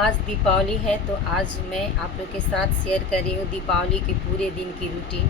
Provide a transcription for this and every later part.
आज दीपावली है तो आज मैं आप लोग के साथ शेयर कर रही हूँ दीपावली के पूरे दिन की रूटीन।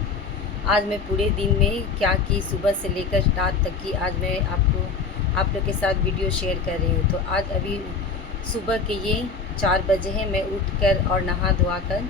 आज मैं पूरे दिन में क्या की, सुबह से लेकर रात तक की आज मैं आप लोग के साथ वीडियो शेयर कर रही हूँ। तो आज अभी सुबह के ये 4 बजे हैं। मैं उठकर और नहा धोआ कर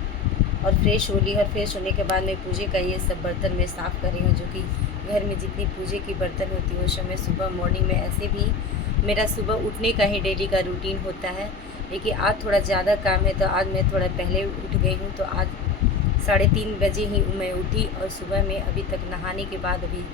और फ्रेश हो ली, और फ्रेश होने के बाद मैं पूजे का ये सब बर्तन मैं साफ़ कर रही हूँ, जो कि घर में जितनी पूजे की बर्तन होती है वो सब मैं सुबह मॉर्निंग में, ऐसे भी मेरा सुबह उठने का ही डेली का रूटीन होता है। लेकिन आज थोड़ा ज़्यादा काम है तो आज मैं थोड़ा पहले उठ गई हूँ। तो आज 3:30 बजे ही मैं उठी, और सुबह में अभी तक नहाने के बाद अभी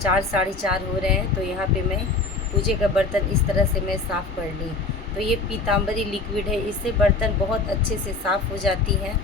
4 साढ़े 4 हो रहे हैं। तो यहाँ पे मैं पूजे का बर्तन इस तरह से मैं साफ़ कर ली। तो ये पीताम्बरी लिक्विड है, इससे बर्तन बहुत अच्छे से साफ़ हो जाती हैं,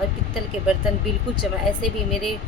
और पित्तल के बर्तन बिल्कुल ऐसे भी मेरे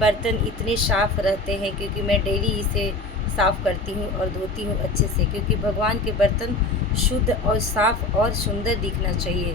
बर्तन इतने साफ़ रहते हैं क्योंकि मैं डेली इसे साफ़ करती हूँ और धोती हूँ अच्छे से, क्योंकि भगवान के बर्तन शुद्ध और साफ़ और सुंदर दिखना चाहिए,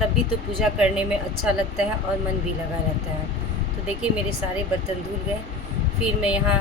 तभी तो पूजा करने में अच्छा लगता है और मन भी लगा रहता है। तो देखिए मेरे सारे बर्तन धुल गए। फिर मैं यहाँ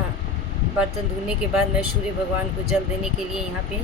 बर्तन धुलने के बाद मैं सूर्य भगवान को जल देने के लिए यहाँ पे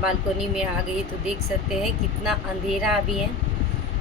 बालकोनी में आ गई। तो देख सकते हैं कितना अंधेरा अभी है,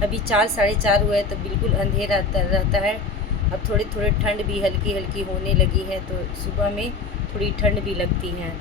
अभी 4 साढ़े 4 हुए तो बिल्कुल अंधेरा रहता है। अब थोड़ी थोड़ी ठंड भी हल्की हल्की होने लगी है, तो सुबह में थोड़ी ठंड भी लगती है।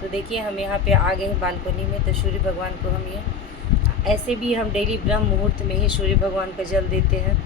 तो देखिए हम यहाँ पे आ गए हैं बालकोनी में। तो सूर्य भगवान को हम ये ऐसे भी हम डेली ब्रह्म मुहूर्त में ही सूर्य भगवान को जल देते हैं।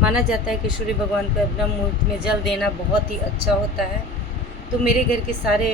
माना जाता है कि सूर्य भगवान का ब्रह्म मुहूर्त में जल देना बहुत ही अच्छा होता है। तो मेरे घर के सारे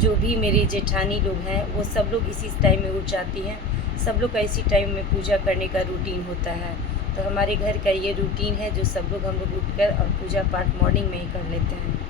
जो भी मेरी जेठानी लोग हैं वो सब लोग इसी टाइम में उठ जाती हैं। सब लोग का इसी टाइम में पूजा करने का रूटीन होता है। तो हमारे घर का ये रूटीन है जो सब लोग हम लोग उठकर और पूजा पाठ मॉर्निंग में ही कर लेते हैं।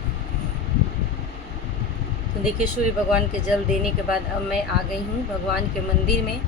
तो देखिए सूर्य भगवान के जल देने के बाद अब मैं आ गई हूँ भगवान के मंदिर में।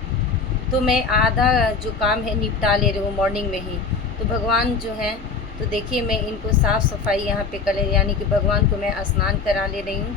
तो मैं आधा जो काम है निपटा ले रही हूँ मॉर्निंग में ही। तो भगवान जो हैं, तो देखिए मैं इनको साफ़ सफाई यहाँ पे कर ले, यानी कि भगवान को मैं स्नान करा ले रही हूँ।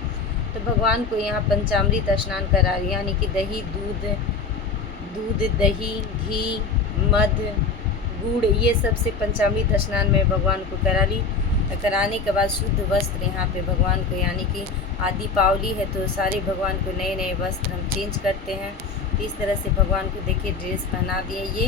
तो भगवान को यहाँ पंचामृत स्नान करा रही, यानी कि दही दूध दही घी मध गुड़ ये सब से पंचामृत स्नान में भगवान को करा ली। कराने के बाद शुद्ध वस्त्र यहाँ पे भगवान को, यानी कि दीपावली है तो सारे भगवान को नए नए वस्त्र हम चेंज करते हैं। तो इस तरह से भगवान को देखिए ड्रेस पहना दिया। ये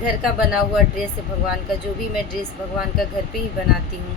घर का बना हुआ ड्रेस है भगवान का, जो भी मैं ड्रेस भगवान का घर पे ही बनाती हूँ।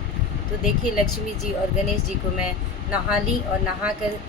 तो देखिए लक्ष्मी जी और गणेश जी को मैं नहा ली, और नहा कर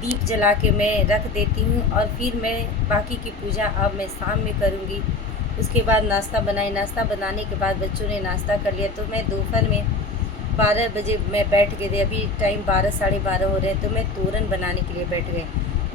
दीप जला के मैं रख देती हूँ। और फिर मैं बाकी की पूजा अब मैं शाम में करूँगी। उसके बाद नाश्ता बनाई, नाश्ता बनाने के बाद बच्चों ने नाश्ता कर लिया। तो मैं दोपहर में 12 बजे मैं बैठ गए थे, अभी टाइम 12 साढ़े 12 हो रहे हैं। तो मैं तोरण बनाने के लिए बैठ गए।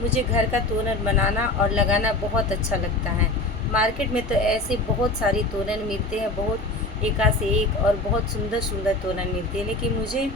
मुझे घर का तोरण बनाना और लगाना बहुत अच्छा लगता है। मार्केट में तो ऐसे बहुत सारी तोरण मिलते हैं, बहुत एका से एक, और बहुत सुंदर सुंदर तोरण मिलते हैं। लेकिन मुझे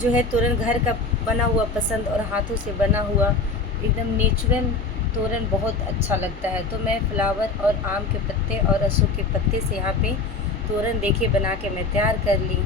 जो है तोरण घर का बना हुआ पसंद, और हाथों से बना हुआ एकदम नेचुरल तोरण बहुत अच्छा लगता है। तो मैं फ्लावर और आम के पत्ते और अशोक के पत्ते से यहाँ पे तोरण देखिए बना के मैं तैयार कर ली।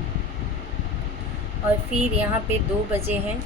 और फिर यहाँ पे 2 बजे हैं,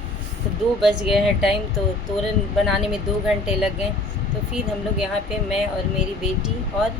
तो 2 बज गए हैं टाइम, तो तोरण बनाने में 2 घंटे लग गए। तो फिर हम लोग यहाँ पे मैं और मेरी बेटी और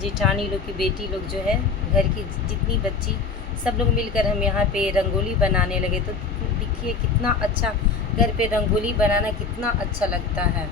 जेठानी लोग की बेटी लोग जो है, घर की जितनी बच्ची सब लोग मिलकर हम यहाँ पे रंगोली बनाने लगे। तो देखिए कितना अच्छा, घर पे रंगोली बनाना कितना अच्छा लगता है,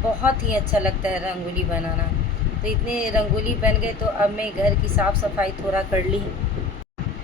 बहुत ही अच्छा लगता है रंगोली बनाना। तो इतने रंगोली बन गए। तो अब मैं घर की साफ़ सफाई थोड़ा कर ली।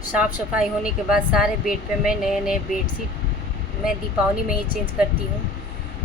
साफ़ सफाई होने के बाद सारे बेड पे मैं नए नए बेडशीट मैं दीपावली में ही चेंज करती हूँ।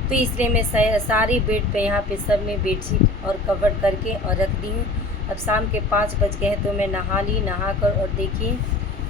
तो इसलिए मैं सारे बेड पे यहाँ पे सब में बेडशीट और कवर करके और रख दी हूँ। अब शाम के 5 बज गए हैं, तो मैं नहा ली, नहा कर और देखिए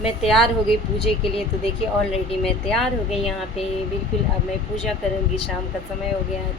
मैं तैयार हो गई पूजे के लिए। तो देखिए ऑलरेडी मैं तैयार हो गई यहाँ पे बिल्कुल। अब मैं पूजा करूँगी, शाम का समय हो गया है।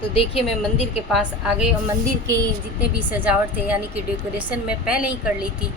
तो देखिए मैं मंदिर के पास आ गई, और मंदिर के जितने भी सजावट थे, यानी कि डेकोरेशन मैं पहले ही कर ली थी।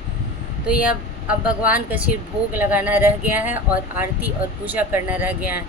तो ये अब भगवान का सिर्फ भोग लगाना रह गया है, और आरती और पूजा करना रह गया है।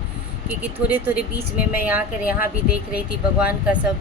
क्योंकि थोड़े थोड़े बीच में मैं आकर यहाँ भी देख रही थी भगवान का सब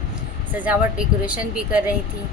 सजावट डेकोरेशन भी कर रही थी।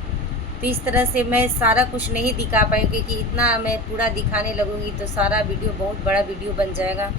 तो इस तरह से मैं सारा कुछ नहीं दिखा पाई, क्योंकि इतना मैं पूरा दिखाने लगूँगी तो सारा वीडियो बहुत बड़ा वीडियो बन जाएगा।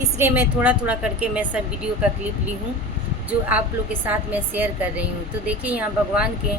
इसलिए मैं थोड़ा थोड़ा करके मैं सब वीडियो का क्लिप ली हूँ, जो आप लोग के साथ मैं शेयर कर रही हूँ। तो देखिए यहाँ भगवान के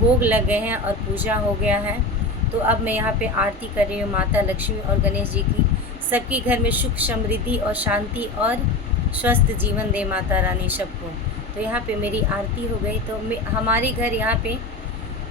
भोग लग गए हैं और पूजा हो गया है। तो अब मैं यहाँ पे आरती कर रही हूँ माता लक्ष्मी और गणेश जी की। सबके घर में सुख समृद्धि और शांति और स्वस्थ जीवन दे माता रानी सबको। तो यहाँ पे मेरी आरती हो गई। तो हमारे घर यहाँ पे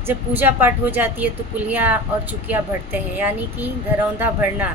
जब पूजा पाठ हो जाती है तो कुलियाँ और चुकिया भरते हैं, यानी कि घरौंदा भरना।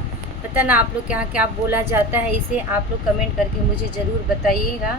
पता ना आप लोग के यहाँ क्या बोला जाता है इसे, आप लोग कमेंट करके मुझे ज़रूर बताइएगा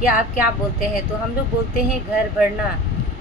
कि आप क्या बोलते हैं। तो हम लोग बोलते हैं घर भरना,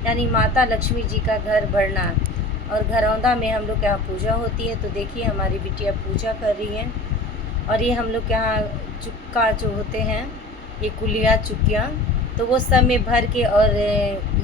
यानी माता लक्ष्मी जी का घर भरना। और घरौंदा में हम लोग के यहाँ पूजा होती है। तो देखिए हमारी बिटिया पूजा कर रही है। और ये हम लोग के यहाँ चुक्का जो होते हैं, ये कुलियाँ चुकियाँ, तो वो सब में भर के और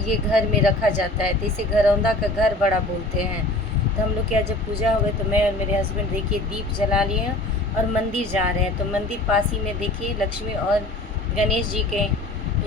ये घर में रखा जाता है। तो इसे घरौंदा का घर बड़ा बोलते हैं। तो हम लोग के यहाँ जब पूजा हो गई तो मैं और मेरे हस्बैंड देखिए दीप जला लिए हैं और मंदिर जा रहे हैं। तो मंदिर पास ही में देखिए लक्ष्मी और गणेश जी के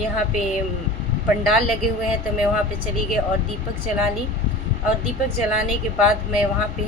यहाँ पे पंडाल लगे हुए हैं। तो मैं वहाँ पे चली गई और दीपक जला ली। और दीपक जलाने के बाद मैं वहाँ पे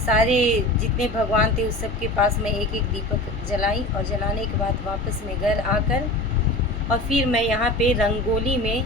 सारे जितने भगवान थे उस सब के पास मैं एक एक दीपक जलाई। और जलाने के बाद वापस मैं घर आकर और फिर मैं यहाँ पे रंगोली में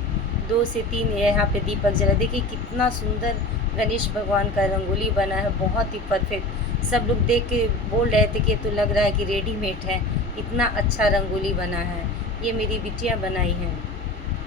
2 से 3 यहाँ पे दीपक जला। देखिए कितना सुंदर गणेश भगवान का रंगोली बना है, बहुत ही परफेक्ट। सब लोग देख के बोल रहे थे कि तो लग रहा है कि रेडीमेड है, इतना अच्छा रंगोली बना है। ये मेरी बिटिया बनाई है।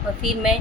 और फिर मैं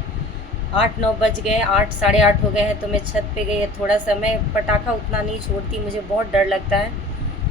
8-9 बज गए, 8 साढ़े 8 हो गए हैं तो मैं छत पे गई। थोड़ा सा मैं पटाखा उतना नहीं छोड़ती, मुझे बहुत डर लगता है,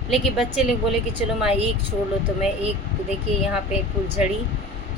लेकिन बच्चे लोग बोले कि चलो माँ एक छोड़ लो। तो मैं एक देखिए यहाँ पे फुलझड़ी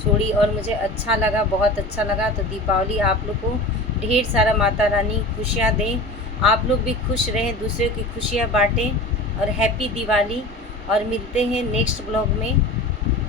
छोड़ी और मुझे अच्छा लगा, बहुत अच्छा लगा। तो दीपावली आप लोग को ढेर सारा माता रानी खुशियाँ दें, आप लोग भी खुश रहें, दूसरे की खुशियाँ बाँटें। और हैप्पी दिवाली। और मिलते हैं नेक्स्ट ब्लॉग में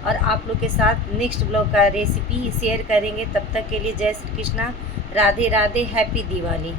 और आप लोग के साथ नेक्स्ट ब्लॉग का रेसिपी शेयर करेंगे। तब तक के लिए जय श्री कृष्णा, राधे राधे, हैप्पी दिवाली।